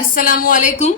ಅಸ್ಸಲಾಮು ಅಲೈಕುಂ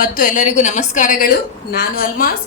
ಮತ್ತು ಎಲ್ಲರಿಗೂ ನಮಸ್ಕಾರಗಳು. ನಾನು ಅಲ್ಮಾಸ್.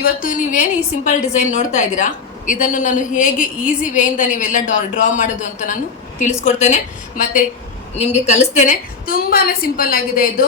ಇವತ್ತು ನೀವೇನು ಈ ಸಿಂಪಲ್ ಡಿಸೈನ್ ನೋಡ್ತಾ ಇದ್ದೀರಾ, ಇದನ್ನು ನಾನು ಹೇಗೆ ಈಸಿ ವೇಯಿಂದ ನೀವೆಲ್ಲ ಡ್ರಾ ಮಾಡೋದು ಅಂತ ನಾನು ತಿಳಿಸ್ಕೊಡ್ತೇನೆ ಮತ್ತು ನಿಮಗೆ ಕಲಿಸ್ತೇನೆ. ತುಂಬಾ ಸಿಂಪಲ್ ಆಗಿದೆ ಇದು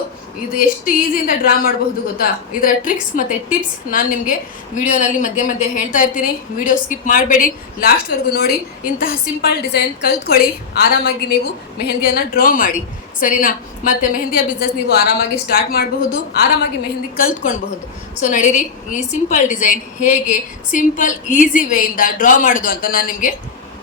ಎಷ್ಟು ಈಸಿಯಿಂದ ಡ್ರಾ ಮಾಡಬಹುದು ಗೊತ್ತಾ. ಇದರ ಟ್ರಿಕ್ಸ್ ಮತ್ತು ಟಿಪ್ಸ್ ನಾನು ನಿಮಗೆ ವಿಡಿಯೋನಲ್ಲಿ ಮಧ್ಯೆ ಮಧ್ಯೆ ಹೇಳ್ತಾ ಇರ್ತೀನಿ. ವಿಡಿಯೋ ಸ್ಕಿಪ್ ಮಾಡಬೇಡಿ, ಲಾಸ್ಟ್ವರೆಗೂ ನೋಡಿ. ಇಂತಹ ಸಿಂಪಲ್ ಡಿಸೈನ್ ಕಲ್ತ್ಕೊಳ್ಳಿ, ಆರಾಮಾಗಿ ನೀವು ಮೆಹಂದಿಯನ್ನು ಡ್ರಾ ಮಾಡಿ, ಸರಿನಾ. ಮತ್ತು ಮೆಹಂದಿಯ ಬಿಸ್ನೆಸ್ ನೀವು ಆರಾಮಾಗಿ ಸ್ಟಾರ್ಟ್ ಮಾಡಬಹುದು, ಆರಾಮಾಗಿ ಮೆಹಂದಿ ಕಲ್ತ್ಕೊಳ್ಬಹುದು. ಸೊ ನಡೀರಿ, ಈ ಸಿಂಪಲ್ ಡಿಸೈನ್ ಹೇಗೆ ಸಿಂಪಲ್ ಈಸಿ ವೇಯಿಂದ ಡ್ರಾ ಮಾಡೋದು ಅಂತ ನಾನು ನಿಮಗೆ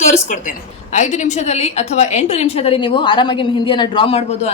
ತೋರಿಸ್ಕೊಡ್ತೇನೆ. 5 ನಿಮಿಷದಲ್ಲಿ ಅಥವಾ 8 ನಿಮಿಷದಲ್ಲಿ ನೀವು ಆರಾಮಾಗಿ ಮೆಹಂದಿಯನ್ನು ಡ್ರಾ ಮಾಡ್ಬೋದು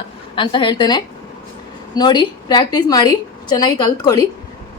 ಅಂತ ಹೇಳ್ತೇನೆ. ನೋಡಿ, ಪ್ರಾಕ್ಟೀಸ್ ಮಾಡಿ, ಚೆನ್ನಾಗಿ ಕಲ್ತ್ಕೊಳ್ಳಿ.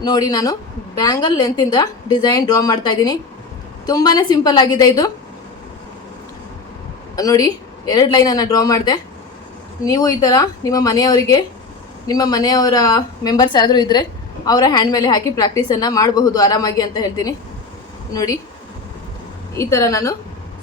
ನೋಡಿ, ನಾನು ಬ್ಯಾಂಗಲ್ ಲೆಂತಿಂದ ಡಿಸೈನ್ ಡ್ರಾ ಮಾಡ್ತಾ ಇದ್ದೀನಿ. ತುಂಬಾ ಸಿಂಪಲ್ ಆಗಿದೆ ಇದು. ನೋಡಿ, 2 ಲೈನನ್ನು ಡ್ರಾ ಮಾಡಿದೆ. ನೀವು ಈ ಥರ ನಿಮ್ಮ ಮನೆಯವರ ಮೆಂಬರ್ಸ್ ಯಾರಾದರೂ ಇದ್ದರೆ ಅವರ ಹ್ಯಾಂಡ್ ಮೇಲೆ ಹಾಕಿ ಪ್ರಾಕ್ಟೀಸನ್ನು ಮಾಡಬಹುದು ಆರಾಮಾಗಿ ಅಂತ ಹೇಳ್ತೀನಿ. ನೋಡಿ, ಈ ಥರ ನಾನು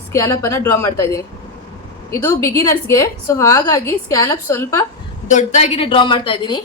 ಸ್ಕ್ಯಾಲಪನ್ನು ಡ್ರಾ ಮಾಡ್ತಾ ಇದ್ದೀನಿ. ಇದು ಬಿಗಿನರ್ಸ್ಗೆ, ಸೊ ಹಾಗಾಗಿ ಸ್ಕ್ಯಾಲಪ್ ಸ್ವಲ್ಪ ದೊಡ್ಡದಾಗಿನೇ ಡ್ರಾ ಮಾಡ್ತಾ ಇದ್ದೀನಿ,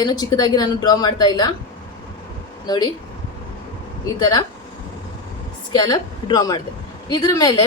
ಏನು ಚಿಕ್ಕದಾಗಿ ನಾನು ಡ್ರಾ ಮಾಡ್ತಾ ಇಲ್ಲ. ನೋಡಿ, ಈ ಥರ ಸ್ಕ್ಯಾಲಪ್ ಡ್ರಾ ಮಾಡಿದೆ. ಇದ್ರ ಮೇಲೆ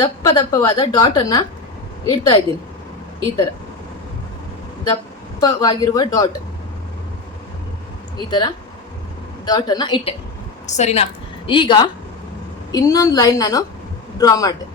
ದಪ್ಪವಾದ ಡಾಟನ್ನು ಇಡ್ತಾ ಇದ್ದೀನಿ. ಈ ಥರ ದಪ್ಪವಾಗಿರುವ ಈ ಥರ ಡಾಟನ್ನು ಇಟ್ಟೆ, ಸರಿನಾ. ಈಗ ಇನ್ನೊಂದು ಲೈನ್ ನಾನು ಡ್ರಾ ಮಾಡಿದೆ,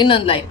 ಇನ್ನೊಂದು ಲೈನ್.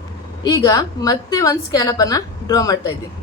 ಈಗ ಮತ್ತೆ ಒಂದು ಸ್ಕ್ಯಾಲಪನ್ನು ಡ್ರಾ ಮಾಡ್ತಾ ಇದ್ದೀನಿ.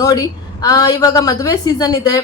ನೋಡಿ, ಇವಾಗ ಮದುವೆ ಸೀಸನ್ ಇದೆ,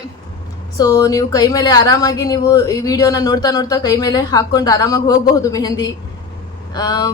ಸೊ ನೀವು ಕೈ ಮೇಲೆ ಆರಾಮಾಗಿ ನೀವು ಈ ವಿಡಿಯೋನ ನೋಡ್ತಾ ಕೈ ಮೇಲೆ ಹಾಕ್ಕೊಂಡು ಆರಾಮಾಗಿ ಹೋಗಬಹುದು ಮೆಹಂದಿ.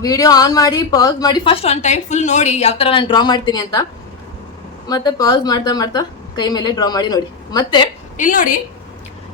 ವಿಡಿಯೋ ಆನ್ ಮಾಡಿ ಪಾಸ್ ಮಾಡಿ ಫಸ್ಟ್ ಒನ್ ಟೈಮ್ ಫುಲ್ ನೋಡಿ ಯಾವ ಥರ ನಾನು ಡ್ರಾ ಮಾಡ್ತೀನಿ ಅಂತ, ಮತ್ತೆ ಪಾಸ್ ಮಾಡ್ತಾ ಕೈ ಮೇಲೆ ಡ್ರಾ ಮಾಡಿ ನೋಡಿ. ಮತ್ತೆ ಇಲ್ಲಿ ನೋಡಿ,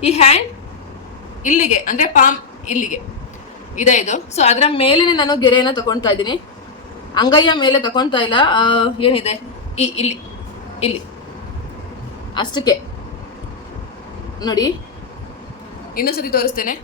ಈ ಹ್ಯಾಂಡ್ ಇಲ್ಲಿಗೆ ಅಂದರೆ ಪಾಮ್ ಇಲ್ಲಿಗೆ ಇದೆ ಇದು. ಸೊ ಅದರ ಮೇಲೇ ನಾನು ಗೆರೆಯನ್ನು ತಗೊಳ್ತಾ ಇದ್ದೀನಿ, ಅಂಗೈಯ ಮೇಲೆ ತಗೊಳ್ತಾ ಇಲ್ಲ. ಏನಿದೆ ಇಲ್ಲಿ ಅಷ್ಟಕ್ಕೆ. ನೋಡಿ, ಇನ್ನೊಂದ್ಸತಿ ತೋರಿಸ್ತೇನೆ.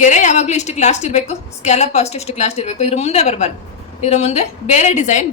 ಗೆರೆ ಯಾವಾಗಲೂ ಇಷ್ಟಕ್ಕೆ ಲಾಸ್ಟ್ ಇರಬೇಕು, ಸ್ಕ್ಯಾಲಪ್ ಅಷ್ಟು ಲಾಸ್ಟ್ ಇರಬೇಕು. ಇದ್ರ ಮುಂದೆ ಬರಬಾರ್ದು, ಇದ್ರ ಮುಂದೆ ಬೇರೆ ಡಿಸೈನ್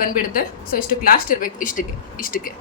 ಬಂದುಬಿಡುತ್ತೆ. ಸೊ ಇಷ್ಟಕ್ಕೆ ಲಾಸ್ಟ್ ಇರಬೇಕು, ಇಷ್ಟಕ್ಕೆ.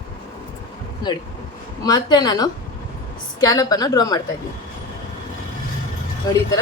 ನೋಡಿ, ಮತ್ತೆ ನಾನು ಸ್ಕ್ಯಾಲಪನ್ನು ಡ್ರಾ ಮಾಡ್ತಾ ಇದ್ದೀನಿ. ನೋಡಿ, ಈ ಥರ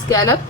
ಸ್ಕ್ಯಾಲಪ್.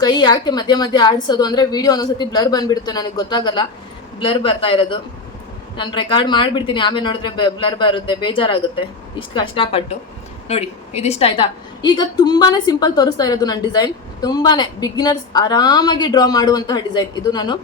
ಕೈ ಯಾಕೆ ಮಧ್ಯೆ ಆಡಿಸೋದು ಅಂದರೆ ವಿಡಿಯೋ ಒಂದೊಂದ್ಸತಿ ಬ್ಲರ್ ಬಂದುಬಿಡುತ್ತೆ, ನನಗೆ ಗೊತ್ತಾಗಲ್ಲ ಬ್ಲರ್ ಬರ್ತಾ ಇರೋದು. ನಾನು ರೆಕಾರ್ಡ್ ಮಾಡಿಬಿಡ್ತೀನಿ, ಆಮೇಲೆ ನೋಡಿದ್ರೆ ಬ್ಲರ್ ಬರುತ್ತೆ, ಬೇಜಾರಾಗುತ್ತೆ. ಇಷ್ಟು ಕಷ್ಟಪಟ್ಟು ನೋಡಿ, ಇದಿಷ್ಟ ಆಯ್ತಾ. ಈಗ ತುಂಬಾ ಸಿಂಪಲ್ ತೋರಿಸ್ತಾ ಇರೋದು ನನ್ನ ಡಿಸೈನ್. ತುಂಬಾ ಬಿಗಿನರ್ಸ್ ಆರಾಮಾಗಿ ಡ್ರಾ ಮಾಡುವಂತಹ ಡಿಸೈನ್ ಇದು. ನಾನು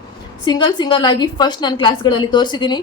ಸಿಂಗಲ್ ಆಗಿ ಫಸ್ಟ್ ನನ್ನ ಕ್ಲಾಸ್ಗಳಲ್ಲಿ ತೋರಿಸಿದ್ದೀನಿ.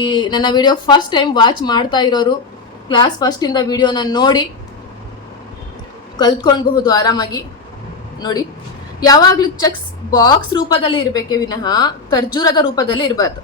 ಈ ನನ್ನ ವಿಡಿಯೋ ಫಸ್ಟ್ ಟೈಮ್ ವಾಚ್ ಮಾಡ್ತಾ ಇರೋರು ಕ್ಲಾಸ್ ಫಸ್ಟಿಂದ ವಿಡಿಯೋನ ನೋಡಿ ಕಲ್ತ್ಕೊಳ್ಬಹುದು ಆರಾಮಾಗಿ. ನೋಡಿ, ಯಾವಾಗಲೂ ಚೆಕ್ಸ್ ಬಾಕ್ಸ್ ರೂಪದಲ್ಲಿ ಇರಬೇಕೇ ವಿನಃ ಖರ್ಜೂರದ ರೂಪದಲ್ಲಿ ಇರಬಾರ್ದು,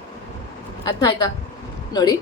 ಅರ್ಥ ಆಯ್ತಾ. ನೋಡಿ,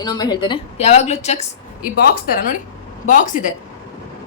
ಇನ್ನೊಮ್ಮೆ ಹೇಳ್ತೇನೆ, ಯಾವಾಗಲೂ ಚೆಕ್ಸ್ ಈ ಬಾಕ್ಸ್ ಥರ ನೋಡಿ, ಬಾಕ್ಸ್ ಇದೆ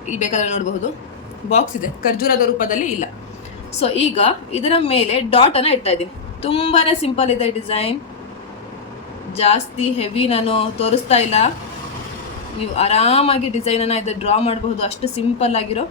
ಇಲ್ಲಿ, ಬೇಕಾದ್ರೆ ನೋಡಬಹುದು ಬಾಕ್ಸ್ ಇದೆ, ಖರ್ಜೂರದ ರೂಪದಲ್ಲಿ ಇಲ್ಲ. ಸೊ ಈಗ ಇದರ ಮೇಲೆ ಡಾಟನ್ನು ಇಡ್ತಾ ಇದ್ದೀನಿ. ತುಂಬಾ ಸಿಂಪಲ್ ಇದೆ ಡಿಸೈನ್, ಜಾಸ್ತಿ ಹೆವಿ ನಾನು ತೋರಿಸ್ತಾ ಇಲ್ಲ. ನೀವು ಆರಾಮಾಗಿ ಡಿಸೈನನ್ನು ಇದು ಡ್ರಾ ಮಾಡಬಹುದು, ಅಷ್ಟು ಸಿಂಪಲ್ ಆಗಿರೋ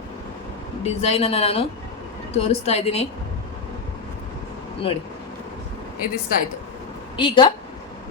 ಡಿಸೈನನ್ನು ನಾನು ತೋರಿಸ್ತಾ ಇದ್ದೀನಿ. ನೋಡಿ, ಇದಿಷ್ಟ ಆಯಿತು. ಈಗ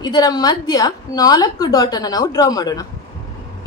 ಇದರ ಮಧ್ಯ 4 ಡಾಟನ್ನು ನಾವು ಡ್ರಾ ಮಾಡೋಣ.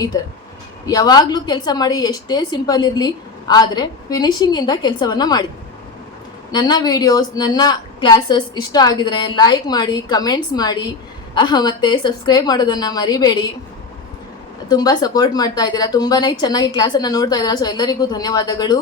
ಈ ಥರ ಯಾವಾಗಲೂ ಕೆಲಸ ಮಾಡಿ, ಎಷ್ಟೇ ಸಿಂಪಲ್ ಇರಲಿ, ಆದರೆ ಫಿನಿಶಿಂಗಿಂದ ಕೆಲಸವನ್ನು ಮಾಡಿ. ನನ್ನ ವಿಡಿಯೋಸ್, ನನ್ನ ಕ್ಲಾಸಸ್ ಇಷ್ಟ ಆಗಿದರೆ ಲೈಕ್ ಮಾಡಿ, ಕಮೆಂಟ್ಸ್ ಮಾಡಿ, ಮತ್ತು ಸಬ್ಸ್ಕ್ರೈಬ್ ಮಾಡೋದನ್ನು ಮರಿಬೇಡಿ. ತುಂಬ ಸಪೋರ್ಟ್ ಮಾಡ್ತಾ ಇದ್ದೀರಾ, ತುಂಬಾ ಚೆನ್ನಾಗಿ ಕ್ಲಾಸನ್ನು ನೋಡ್ತಾ ಇದ್ದೀರಾ. ಸೊ ಎಲ್ಲರಿಗೂ ಧನ್ಯವಾದಗಳು.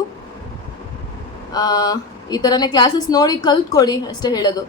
ಈ ಥರನೇ ಕ್ಲಾಸಸ್ ನೋಡಿ ಕಲ್ತ್ಕೊಳ್ಳಿ ಅಷ್ಟೇ ಹೇಳೋದು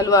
ಅಲ್ವಾ.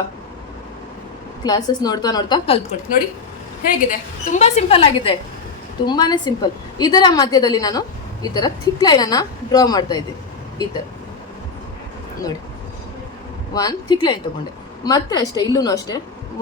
ಕ್ಲಾಸಸ್ ನೋಡ್ತಾ ಕಲ್ತ್ಕೊಳ್ಳಿ. ನೋಡಿ ಹೇಗಿದೆ, ತುಂಬ ಸಿಂಪಲ್ ಆಗಿದೆ, ತುಂಬಾ ಸಿಂಪಲ್. ಇದರ ಮಧ್ಯದಲ್ಲಿ ನಾನು ಈ ಥರ ಥಿಕ್ ಲೈನನ್ನು ಡ್ರಾ ಮಾಡ್ತಾ ಇದ್ದೀನಿ. ಈ ಥರ ನೋಡಿ, 1 ಥಿಕ್ ಲೈನ್ ತೊಗೊಂಡೆ, ಮತ್ತೆ ಅಷ್ಟೇ ಇಲ್ಲೂ ಅಷ್ಟೇ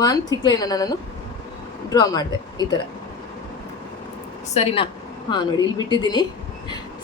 1 ಥಿಕ್ ಲೈನನ್ನು ನಾನು ಡ್ರಾ ಮಾಡಿದೆ ಈ ಥರ, ಸರಿನಾ. ಹಾಂ, ನೋಡಿ, ಇಲ್ಲಿ ಬಿಟ್ಟಿದ್ದೀನಿ,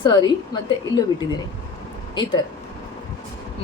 ಸಾರಿ, ಮತ್ತು ಇಲ್ಲೂ ಬಿಟ್ಟಿದ್ದೀನಿ ಈ ಥರ.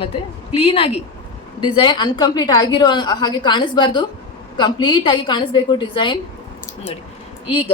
ಮತ್ತು ಕ್ಲೀನಾಗಿ ಡಿಸೈನ್ ಅನ್ಕಂಪ್ಲೀಟ್ ಆಗಿರೋ ಹಾಗೆ ಕಾಣಿಸ್ಬಾರ್ದು, ಕಂಪ್ಲೀಟಾಗಿ ಕಾಣಿಸ್ಬೇಕು ಡಿಸೈನ್. ನೋಡಿ, ಈಗ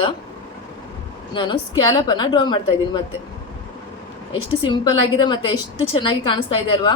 ನಾನು ಸ್ಕ್ಯಾಲಪನ್ನು ಡ್ರಾ ಮಾಡ್ತಾ ಇದ್ದೀನಿ. ಮತ್ತೆ ಎಷ್ಟು ಸಿಂಪಲ್ ಆಗಿದೆ ಮತ್ತು ಎಷ್ಟು ಚೆನ್ನಾಗಿ ಕಾಣಿಸ್ತಾ ಇದೆ ಅಲ್ವಾ?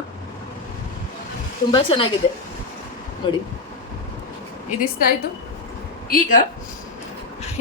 ತುಂಬ ಚೆನ್ನಾಗಿದೆ ನೋಡಿ. ಇದಿಷ್ಟ ಆಯಿತು. ಈಗ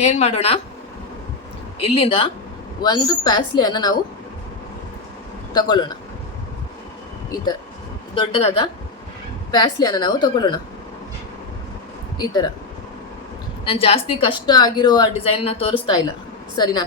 ಏನು ಮಾಡೋಣ, ಇಲ್ಲಿಂದ ಒಂದು ಪ್ಯಾಸ್ಲಿಯನ್ನು ನಾವು ತಗೊಳ್ಳೋಣ. ಈ ಥರ ದೊಡ್ಡದಾದ ಪ್ಯಾಸ್ಲಿಯನ್ನು ನಾವು ತಗೊಳ್ಳೋಣ. ಈ ಥರ ನಾನು ಜಾಸ್ತಿ ಕಷ್ಟ ಆಗಿರೋ ಆ ಡಿಸೈನ್ನ ತೋರಿಸ್ತಾ ಇಲ್ಲ, ಸರಿನಾ?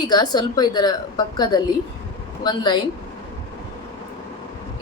ಈಗ ಸ್ವಲ್ಪ ಇದರ ಪಕ್ಕದಲ್ಲಿ ಒಂದು ಲೈನ್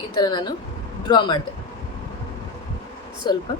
ಈ ಥರ ನಾನು ಡ್ರಾ ಮಾಡಿದೆ. ಸ್ವಲ್ಪ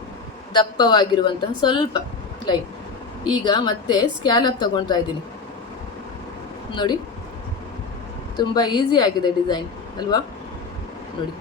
ದಪ್ಪವಾಗಿರುವಂತಹ ಸ್ವಲ್ಪ ಲೈನ್. ಈಗ ಮತ್ತೆ ಸ್ಕ್ಯಾಲಪ್ ತಗೊಳ್ತಾ ಇದ್ದೀನಿ ನೋಡಿ. ತುಂಬ ಈಸಿ ಆಗಿದೆ ಡಿಸೈನ್ ಅಲ್ವಾ? ನೋಡಿ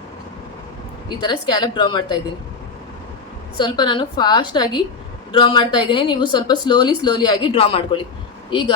ಈ ಥರ ಸ್ಕ್ಯಾಲಪ್ ಡ್ರಾ ಮಾಡ್ತಾ ಇದ್ದೀನಿ. ಸ್ವಲ್ಪ ನಾನು ಫಾಸ್ಟಾಗಿ ಡ್ರಾ ಮಾಡ್ತಾ ಇದ್ದೀನಿ, ನೀವು ಸ್ವಲ್ಪ ಸ್ಲೋಲಿ ಆಗಿ ಡ್ರಾ ಮಾಡ್ಕೊಳ್ಳಿ. ಈಗ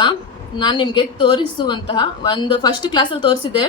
ನಾನು ನಿಮಗೆ ತೋರಿಸುವಂತಹ ಒಂದು ಫಸ್ಟ್ ಕ್ಲಾಸಲ್ಲಿ ತೋರಿಸಿದ್ದೆ,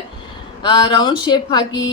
ರೌಂಡ್ ಶೇಪ್ ಹಾಕಿ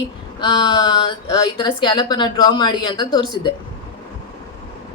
ಈ ಥರ ಸ್ಕ್ಯಾಲಪನ್ನು ಡ್ರಾ ಮಾಡಿ ಅಂತ ತೋರಿಸಿದ್ದೆ.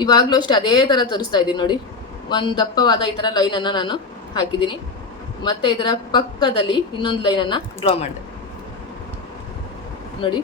ಇವಾಗಲೂ ಅಷ್ಟೇ ಅದೇ ಥರ ತೋರಿಸ್ತಾ ಇದ್ದೀನಿ ನೋಡಿ. ಒಂದು ದಪ್ಪವಾದ ಈ ಥರ ಲೈನನ್ನು ನಾನು ಹಾಕಿದ್ದೀನಿ, ಮತ್ತು ಇದರ ಪಕ್ಕದಲ್ಲಿ ಇನ್ನೊಂದು ಲೈನನ್ನು ಡ್ರಾ ಮಾಡಿದೆ ನೋಡಿ.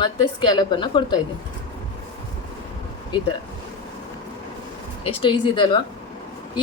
ಮತ್ತೆ ಸ್ಕ್ಯಾಲಪನ್ನು ಕೊಡ್ತಾ ಇದ್ದೀನಿ. ಈ ಥರ ಎಷ್ಟು ಈಸಿ ಇದೆ ಅಲ್ವಾ?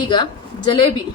ಈಗ ಜಲೇಬಿ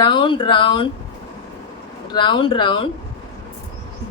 ರೌಂಡ್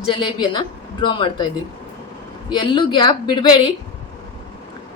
ಜಲೇಬಿಯನ್ನು ಡ್ರಾ ಮಾಡ್ತಾ ಇದ್ದೀನಿ. ಎಲ್ಲೂ ಗ್ಯಾಪ್ ಬಿಡಬೇಡಿ,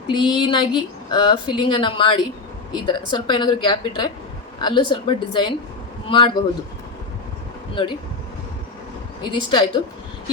ಕ್ಲೀನಾಗಿ ಫಿಲ್ಲಿಂಗನ್ನು ಮಾಡಿ. ಈ ಥರ ಸ್ವಲ್ಪ ಏನಾದರೂ ಗ್ಯಾಪ್ ಬಿಟ್ಟರೆ ಅಲ್ಲೂ ಸ್ವಲ್ಪ ಡಿಸೈನ್ ಮಾಡಬಹುದು ನೋಡಿ. ಇದಿಷ್ಟ ಆಯಿತು.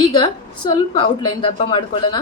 ಈಗ ಸ್ವಲ್ಪ ಔಟ್ಲೈನ್ ದಪ್ಪ ಮಾಡ್ಕೊಳ್ಳೋಣ.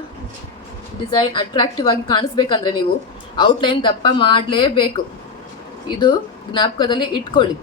ಡಿಸೈನ್ ಅಟ್ರಾಕ್ಟಿವ್ ಆಗಿ ಕಾಣಿಸ್ಬೇಕಂದ್ರೆ ನೀವು ಔಟ್ಲೈನ್ ದಪ್ಪ ಮಾಡಲೇಬೇಕು. ಇದು ಜ್ಞಾಪಕದಲ್ಲಿ ಇಟ್ಕೊಳ್ಳಿ.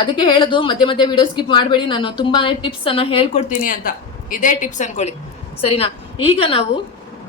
ಅದಕ್ಕೆ ಹೇಳೋದು ಮಧ್ಯೆ ಮಧ್ಯೆ ವಿಡಿಯೋ ಸ್ಕಿಪ್ ಮಾಡಬೇಡಿ, ನಾನು ತುಂಬಾ ಟಿಪ್ಸನ್ನು ಹೇಳ್ಕೊಡ್ತೀನಿ ಅಂತ. ಇದೇ ಟಿಪ್ಸ್ ಅಂದ್ಕೊಳ್ಳಿ, ಸರಿನಾ? ಈಗ ನಾವು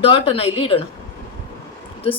ಡಾಟನ್ನು ಇಲ್ಲಿ ಇಡೋಣ. ಇದು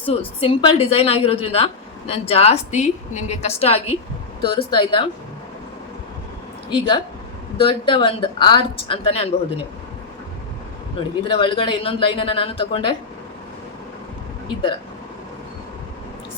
ಸಿಂಪಲ್ ಡಿಸೈನ್ ಆಗಿರೋದ್ರಿಂದ ನಾನು ಜಾಸ್ತಿ ನಿಮಗೆ ಕಷ್ಟ ಆಗಿ ತೋರಿಸ್ತಾ ಇಲ್ಲ. ಈಗ ದೊಡ್ಡ ಒಂದು ಆರ್ಚ್ ಅಂತಾನೆ ಅನ್ಬಹುದು ನೀವು ನೋಡಿ. ಇದರ ಒಳಗಡೆ ಇನ್ನೊಂದು ಲೈನನ್ನು ನಾನು ತಗೊಂಡೆ ಈ ಥರ,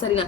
ಸರಿನಾ?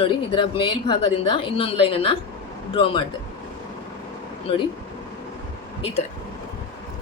ನೋಡಿ ಇದರ ಮೇಲ್ಭಾಗದಿಂದ ಇನ್ನೊಂದು ಲೈನನ್ನು ಡ್ರಾ ಮಾಡಿದೆ ನೋಡಿ ಈ ಥರ.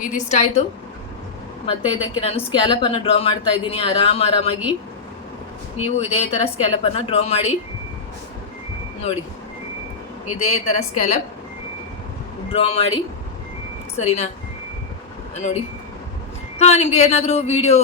ಇದಿಷ್ಟ ಆಯಿತು. ಮತ್ತು ಇದಕ್ಕೆ ನಾನು ಸ್ಕ್ಯಾಲಪನ್ನು ಡ್ರಾ ಮಾಡ್ತಾ ಇದ್ದೀನಿ. ಆರಾಮಾಗಿ ನೀವು ಇದೇ ಥರ ಸ್ಕ್ಯಾಲಪನ್ನು ಡ್ರಾ ಮಾಡಿ ನೋಡಿ. ಇದೇ ಥರ ಸ್ಕ್ಯಾಲಪ್ ಡ್ರಾ ಮಾಡಿ, ಸರಿನಾ? ನೋಡಿ. ಹಾಂ, ನಿಮಗೆ ಏನಾದರೂ ವಿಡಿಯೋ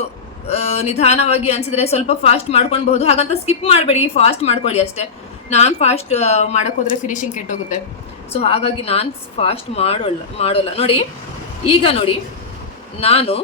ನಿಧಾನವಾಗಿ ಅನಿಸಿದ್ರೆ ಸ್ವಲ್ಪ ಫಾಸ್ಟ್ ಮಾಡ್ಕೊಳ್ಬಹುದು. ಹಾಗಂತ ಸ್ಕಿಪ್ ಮಾಡಬೇಡಿ, ಫಾಸ್ಟ್ ಮಾಡ್ಕೊಳ್ಳಿ ಅಷ್ಟೇ. ನಾನು ಫಾಸ್ಟ್ ಮಾಡೋಕ್ಕೆ ಹೋದರೆ ಫಿನಿಶಿಂಗ್ ಕೆಟ್ಟೋಗುತ್ತೆ. ಸೊ ಹಾಗಾಗಿ ನಾನು ಫಾಸ್ಟ್ ಮಾಡೋಲ್ಲ ನೋಡಿ. ಈಗ ನೋಡಿ, ನಾನು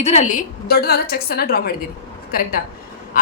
ಇದರಲ್ಲಿ ದೊಡ್ಡದಾದ ಚೆಕ್ಸನ್ನು ಡ್ರಾ ಮಾಡಿದ್ದೀನಿ, ಕರೆಕ್ಟಾ?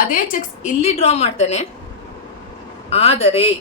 ಅದೇ ಚೆಕ್ಸ್ ಇಲ್ಲಿ ಡ್ರಾ ಮಾಡ್ತಾನೆ, ಆದರೆ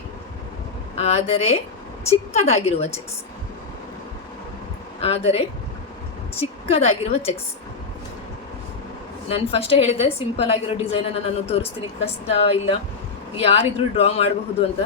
ಚಿಕ್ಕದಾಗಿರುವ ಚೆಕ್ಸ್. ನಾನು ಫಸ್ಟ್ ಹೇಳಿದೆ ಸಿಂಪಲ್ ಆಗಿರೋ ಡಿಸೈನನ್ನು ನಾನು ತೋರಿಸ್ತೀನಿ, ಕಷ್ಟ ಇಲ್ಲ, ಯಾರಿದ್ರೂ ಡ್ರಾ ಮಾಡಬಹುದು ಅಂತ.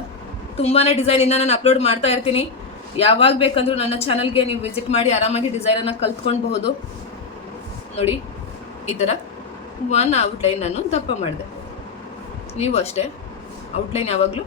ತುಂಬಾ ಡಿಸೈನಿಂದ ನಾನು ಅಪ್ಲೋಡ್ ಮಾಡ್ತಾ ಇರ್ತೀನಿ. ಯಾವಾಗ ಬೇಕಂದ್ರೂ ನನ್ನ ಚಾನಲ್ಗೆ ನೀವು ವಿಸಿಟ್ ಮಾಡಿ ಆರಾಮಾಗಿ ಡಿಸೈನನ್ನು ಕಲ್ತ್ಕೊಳ್ಬಹುದು ನೋಡಿ. ಈ ಥರ ಒನ್ ಔಟ್ಲೈನ್ ನಾನು ದಪ್ಪ ಮಾಡಿದೆ. ನೀವು ಅಷ್ಟೇ ಔಟ್ಲೈನ್ ಯಾವಾಗಲೂ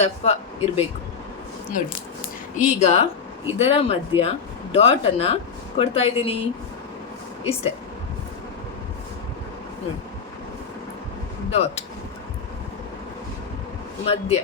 ದಪ್ಪ ಇರಬೇಕು ನೋಡಿ. ಈಗ ಇದರ ಮಧ್ಯ ಡಾಟನ್ನು ಕೊಡ್ತಾ ಇದ್ದೀನಿ, ಇಷ್ಟೇ ನೋಡಿ. ಡಾಟ್ ಮಧ್ಯ.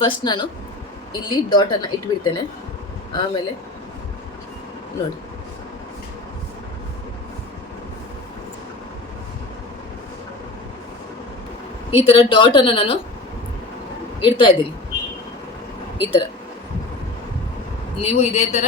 ಫಸ್ಟ್ ನಾನು ಇಲ್ಲಿ ಡಾಟನ್ನು ಇಟ್ಬಿಡ್ತೇನೆ, ಆಮೇಲೆ ನೋಡಿ ಈ ಥರ ಡಾಟನ್ನು ನಾನು ಇಡ್ತಾ ಇದ್ದೀನಿ. ಈ ಥರ ನೀವು ಇದೇ ಥರ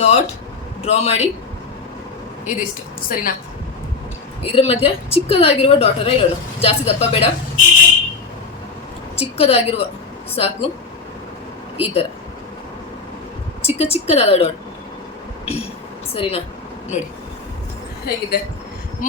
ಡಾಟ್ ಡ್ರಾ ಮಾಡಿ. ಇದಿಷ್ಟು, ಸರಿನಾ? ಇದ್ರ ಮಧ್ಯೆ ಚಿಕ್ಕದಾಗಿರುವ ಡಾಟನ್ನು ಇಡೋಣ. ಜಾಸ್ತಿ ದಪ್ಪ ಬೇಡ, ಚಿಕ್ಕದಾಗಿರುವ ಸಾಕು. ಈ ಥರ ಚಿಕ್ಕದಾದ ಡಾಟ್, ಸರಿನಾ? ನೋಡಿ ಹೇಗಿದೆ.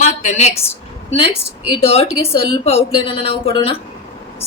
ಮತ್ತೆ ನೆಕ್ಸ್ಟ್ ಈ ಡಾಟ್ಗೆ ಸ್ವಲ್ಪ ಔಟ್ಲೈನನ್ನು ನಾವು ಕೊಡೋಣ.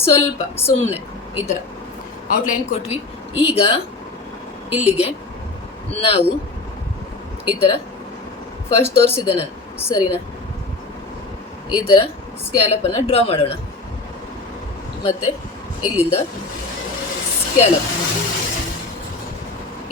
ಸ್ವಲ್ಪ ಸುಮ್ಮನೆ ಈ ಥರ ಔಟ್ಲೈನ್ ಕೊಟ್ವಿ. ಈಗ ಇಲ್ಲಿಗೆ ನಾವು ಈ ಥರ ಫಸ್ಟ್ ತೋರಿಸಿದ್ದೆ ನಾನು, ಸರಿನಾ? ಈ ಥರ ಸ್ಕ್ಯಾಲಪನ್ನು ಡ್ರಾ ಮಾಡೋಣ. ಮತ್ತು ಇಲ್ಲಿಂದ ಸ್ಕ್ಯಾಲಪ್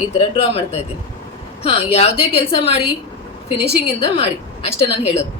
ಈ ಥರ ಡ್ರಾ ಮಾಡ್ತಾ ಇದ್ದೀನಿ. ಹಾಂ, ಯಾವುದೇ ಕೆಲಸ ಮಾಡಿ ಫಿನಿಶಿಂಗಿಂದ ಮಾಡಿ ಅಷ್ಟೇ ನಾನು ಹೇಳೋದು.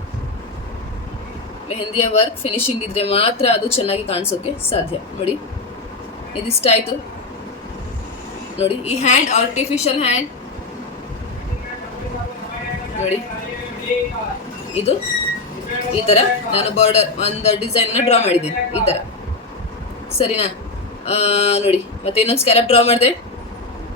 ಮೆಹಂದಿಯ ವರ್ಕ್ ಫಿನಿಶಿಂಗ್ ಇದ್ರೆ ಮಾತ್ರ ಅದು ಚೆನ್ನಾಗಿ ಕಾಣಿಸೋಕೆ ಸಾಧ್ಯ. ನೋಡಿ ಇದಿಷ್ಟಾಯಿತು. ನೋಡಿ ಈ ಹ್ಯಾಂಡ್ ಆರ್ಟಿಫಿಷಿಯಲ್ ಹ್ಯಾಂಡ್ ನೋಡಿ, ಇದು ಈ ಥರ ನಾನು ಬಾರ್ಡರ್ ಒಂದು ಡಿಸೈನ್ನ ಡ್ರಾ ಮಾಡಿದ್ದೀನಿ ಈ ಥರ, ಸರಿನಾ? ನೋಡಿ ಮತ್ತೆ ಇನ್ನೊಂದು ಸ್ಕ್ಯಾಲಪ್ ಡ್ರಾ ಮಾಡಿದೆ,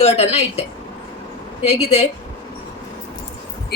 ಡಾಟನ್ನು ಇಟ್ಟೆ. ಹೇಗಿದೆ?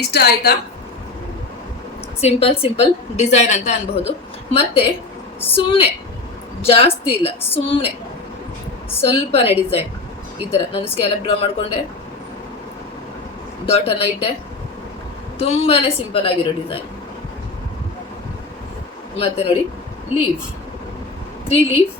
ಇಷ್ಟ ಆಯ್ತಾ? ಸಿಂಪಲ್ ಡಿಸೈನ್ ಅಂತ ಅನ್ಬಹುದು. ಮತ್ತೆ ಸುಮ್ಮನೆ ಜಾಸ್ತಿ ಇಲ್ಲ, ಸುಮ್ಮನೆ ಸ್ವಲ್ಪನೇ ಡಿಸೈನ್ ಈ ಥರ ನಾನು ಸ್ಕ್ಯಾಲಪ್ ಡ್ರಾ ಮಾಡಿಕೊಂಡೆ, ಡಾಟನ್ನು ಇಟ್ಟೆ. ತುಂಬಾ ಸಿಂಪಲ್ ಆಗಿರೋ ಡಿಸೈನ್. ಮತ್ತೆ ನೋಡಿ ಲೀಫ್, 3 ಲೀಫ್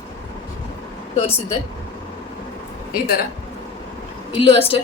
ತೋರಿಸಿದ್ದೆ ಈ ಥರ. ಇಲ್ಲೂ ಅಷ್ಟೇ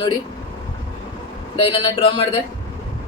ನೋಡಿ, ಲೈನನ್ನು ಡ್ರಾ ಮಾಡಿದೆ,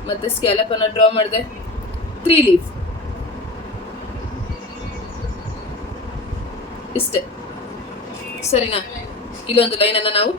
ಮತ್ತೆ ಸ್ಕ್ಯಾಲಪನ್ನು ಡ್ರಾ ಮಾಡಿದೆ, 3 ಲೀಫ್ ಇಷ್ಟೇ, ಸರಿನಾ? ಇಲ್ಲೊಂದು ಲೈನನ್ನು ನಾವು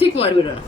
ಥಿಕ್ ಮಾಡಿಬಿಡೋಣ.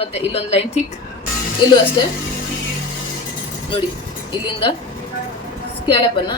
ಮತ್ತೆ ಇಲ್ಲೊಂದು ಲೈನ್ ಥಿಕ್, ಇಲ್ಲೂ ಅಷ್ಟೇ ನೋಡಿ, ಇಲ್ಲಿಂದ ಸ್ಕ್ಯಾಲಪನ್ನು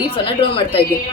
ಲೀಫನ್ನು ಡ್ರಾ ಮಾಡ್ತಾ ಇದ್ದೀನಿ.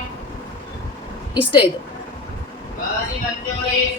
ಇಷ್ಟೇ ಇದು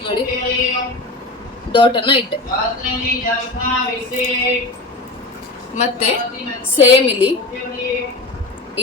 ನೋಡಿ, ಡಾಟನ್ನು ಇಟ್ಟೆ. ಮತ್ತೆ ಸೇಮ್ ಇಲ್ಲಿ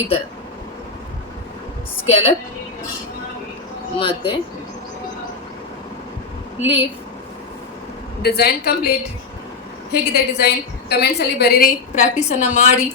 ಈ ಥರ ಸ್ಕ್ಯಾಲಪ್ ಮತ್ತೆ ಲೀಫ್. Design complete. ಹೇಗಿದೆ ಡಿಸೈನ್? ಕಮೆಂಟ್ಸ್ ಅಲ್ಲಿ ಬರೀರಿ, ಪ್ರಾಕ್ಟೀಸ್ ಅನ್ನ ಮಾಡಿ.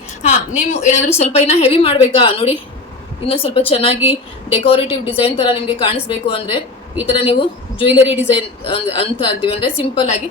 ನೀವು ಏನಾದರೂ ಸ್ವಲ್ಪ ಇನ್ನೂ ಹೆವಿ ಮಾಡಬೇಕಾ ನೋಡಿ, ಇನ್ನೂ ಸ್ವಲ್ಪ ಚೆನ್ನಾಗಿ ಡೆಕೋರೇಟಿವ್ ಡಿಸೈನ್ ಥರ ನಿಮಗೆ ಕಾಣಿಸ್ಬೇಕು ಅಂದರೆ ಈ ಥರ ನೀವು ಜ್ಯುವೆಲರಿ ಡಿಸೈನ್ ಅಂತ ಅಂತೀವಿ, ಅಂದರೆ ಸಿಂಪಲ್ ಆಗಿ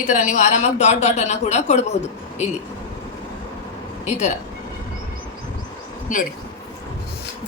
ಈ ಥರ ನೀವು ಆರಾಮಾಗಿ ಡಾಟನ್ನು ಕೂಡ ಕೊಡಬಹುದು. ಇಲ್ಲಿ ಈ ಥರ ನೋಡಿ.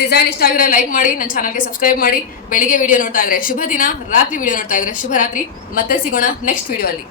ಡಿಸೈನ್ ಇಷ್ಟ ಆಗಿದ್ರೆ ಲೈಕ್ ಮಾಡಿ, ನನ್ನ ಚಾನಲ್ಗೆ ಸಬ್ಸ್ಕ್ರೈಬ್ ಮಾಡಿ. ಬೆಳಿಗ್ಗೆ ವಿಡಿಯೋ ನೋಡ್ತಾ ಇದ್ರೆ ಶುಭ ದಿನ, ರಾತ್ರಿ ವಿಡಿಯೋ ನೋಡ್ತಾ ಇದ್ರೆ ಶುಭ ರಾತ್ರಿ. ಮತ್ತೆ ಸಿಗೋಣ ನೆಕ್ಸ್ಟ್ ವಿಡಿಯೋ ಅಲ್ಲಿ.